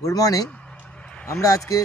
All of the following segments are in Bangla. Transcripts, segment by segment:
Good morning. আমরা আজকে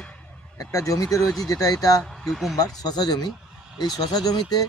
একটা জমিতে রয়েছি, যেটা এটা কিউকুম্বার শশা জমি। এই শশা জমিতে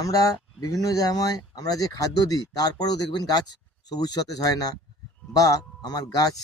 আমরা বিভিন্ন সময় আমরা যে খাদ্য দিই, তারপরেও দেখবেন গাছ সবুজ সতেজ হয় না, বা আমার গাছ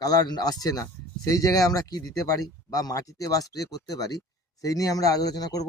কালার আসছে না। সেই জায়গায় আমরা কি দিতে পারি বা মাটিতে বা স্প্রে করতে পারি, সেই নিয়ে আমরা আলোচনা করব।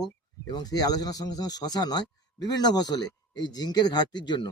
এবং সেই আলোচনার সঙ্গে সঙ্গে শশা নয়, বিভিন্ন ফসলে এই জিঙ্কের ঘাটতির জন্য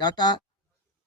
টাটা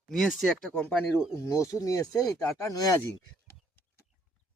নিয়ে এসছে, একটা কোম্পানির ওষুধ নিয়ে এসছে, এই টাটা নয়া জিঙ্ক।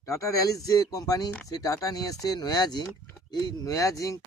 টাটা র্যালিস যে কোম্পানি, সেই টাটা নিয়ে এসছে নয়া জিঙ্ক। এই নয়া জিঙ্ক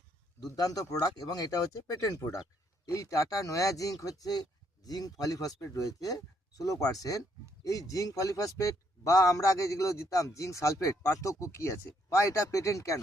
দুর্দান্ত প্রোডাক্ট এবং এটা হচ্ছে পেটেন্ট প্রোডাক্ট। এই টাটা নয়া জিঙ্ক হচ্ছে জিঙ্ক ফলিফসফেট রয়েছে 16%। এই জিঙ্ক ফলিফসফেট বা আমরা আগে যেগুলো দিতাম জিঙ্ক সালফেট, পার্থক্য কী আছে বা এটা পেটেন্ট কেন?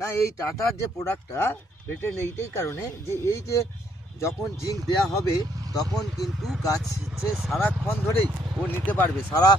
না, এই টাটার যে প্রোডাক্টটা পেটেন্ট এইটাই কারণে যে এই যে যখন জিঙ্ক দেওয়া হবে তখন কিন্তু গাছ হচ্ছে সারাক্ষণ ধরেই ও নিতে পারবে, সারা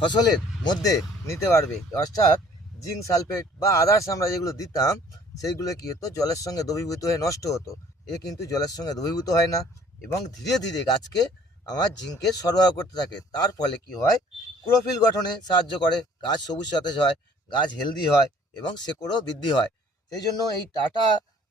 ফসলের মধ্যে নিতে পারবে। অর্থাৎ জিঙ্ক সালফেট বা আদার্স আমরা যেগুলো দিতাম সেইগুলো কী হতো, জলের সঙ্গে দ্রবীভূত হয়ে নষ্ট হতো। এ কিন্তু জলের সঙ্গে দ্রবীভূত হয় না এবং ধীরে ধীরে গাছকে আমার জিঙ্কের সরবরাহ করতে থাকে। তার ফলে কি হয়, ক্লোরোফিল গঠনে সাহায্য করে, গাছ সবুজ সতেজ হয়, গাছ হেলদি হয় এবং শেকড়ও বৃদ্ধি হয়। সেই জন্য এই টাটা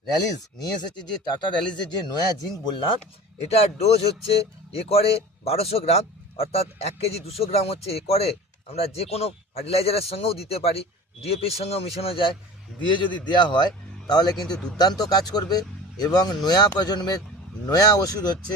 র্যালিস নিয়ে এসেছে, যে টাটা র্যালিসের যে নয়া জিঙ্ক বললাম, এটার ডোজ হচ্ছে একরে 1200 গ্রাম, অর্থাৎ 1 কেজি 200 গ্রাম হচ্ছে একরে। আমরা যে কোনো ফার্টিলাইজারের সঙ্গেও দিতে পারি, ডিএপির সঙ্গেও মিশানো যায়। দিয়ে যদি দেওয়া হয় তাহলে কিন্তু দুর্দান্ত কাজ করবে। এবং নয়া প্রজন্মের নয়া ওষুধ হচ্ছে,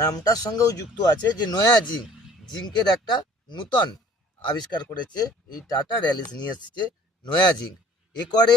নামটার সঙ্গেও যুক্ত আছে যে নয়া জিঙ্ক, জিঙ্কের একটা নূতন আবিষ্কার করেছে এই টাটা র্যালিস নিয়ে এসেছে নয়া জিঙ্ক। একরে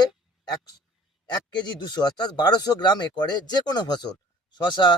1 কেজি 200 অর্থাৎ 1200 গ্রাম একরে যে কোনো ফসল, শশা,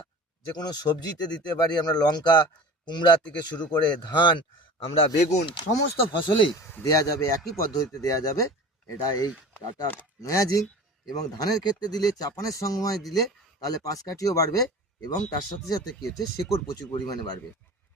যে কোনো সবজিতে দিতে পারি আমরা, লঙ্কা, কুমড়া থেকে শুরু করে ধান, আমরা বেগুন, সমস্ত ফসলেই দেয়া যাবে, একই পদ্ধতিতে দেয়া যাবে এটা এই টাটা নয়া জিঙ্ক। এবং ধানের ক্ষেত্রে দিলে, চাপানের সময় দিলে তাহলে পাশকাঠিও বাড়বে এবং তার সাথে সাথে কী হচ্ছে, শেকড় প্রচুর পরিমাণে বাড়বে।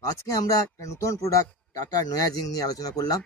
আজকে আমরা একটা নতুন প্রোডাক্ট টাটা নয়া জিঙ্ক নিয়ে আলোচনা করলাম।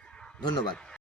ধন্যবাদ।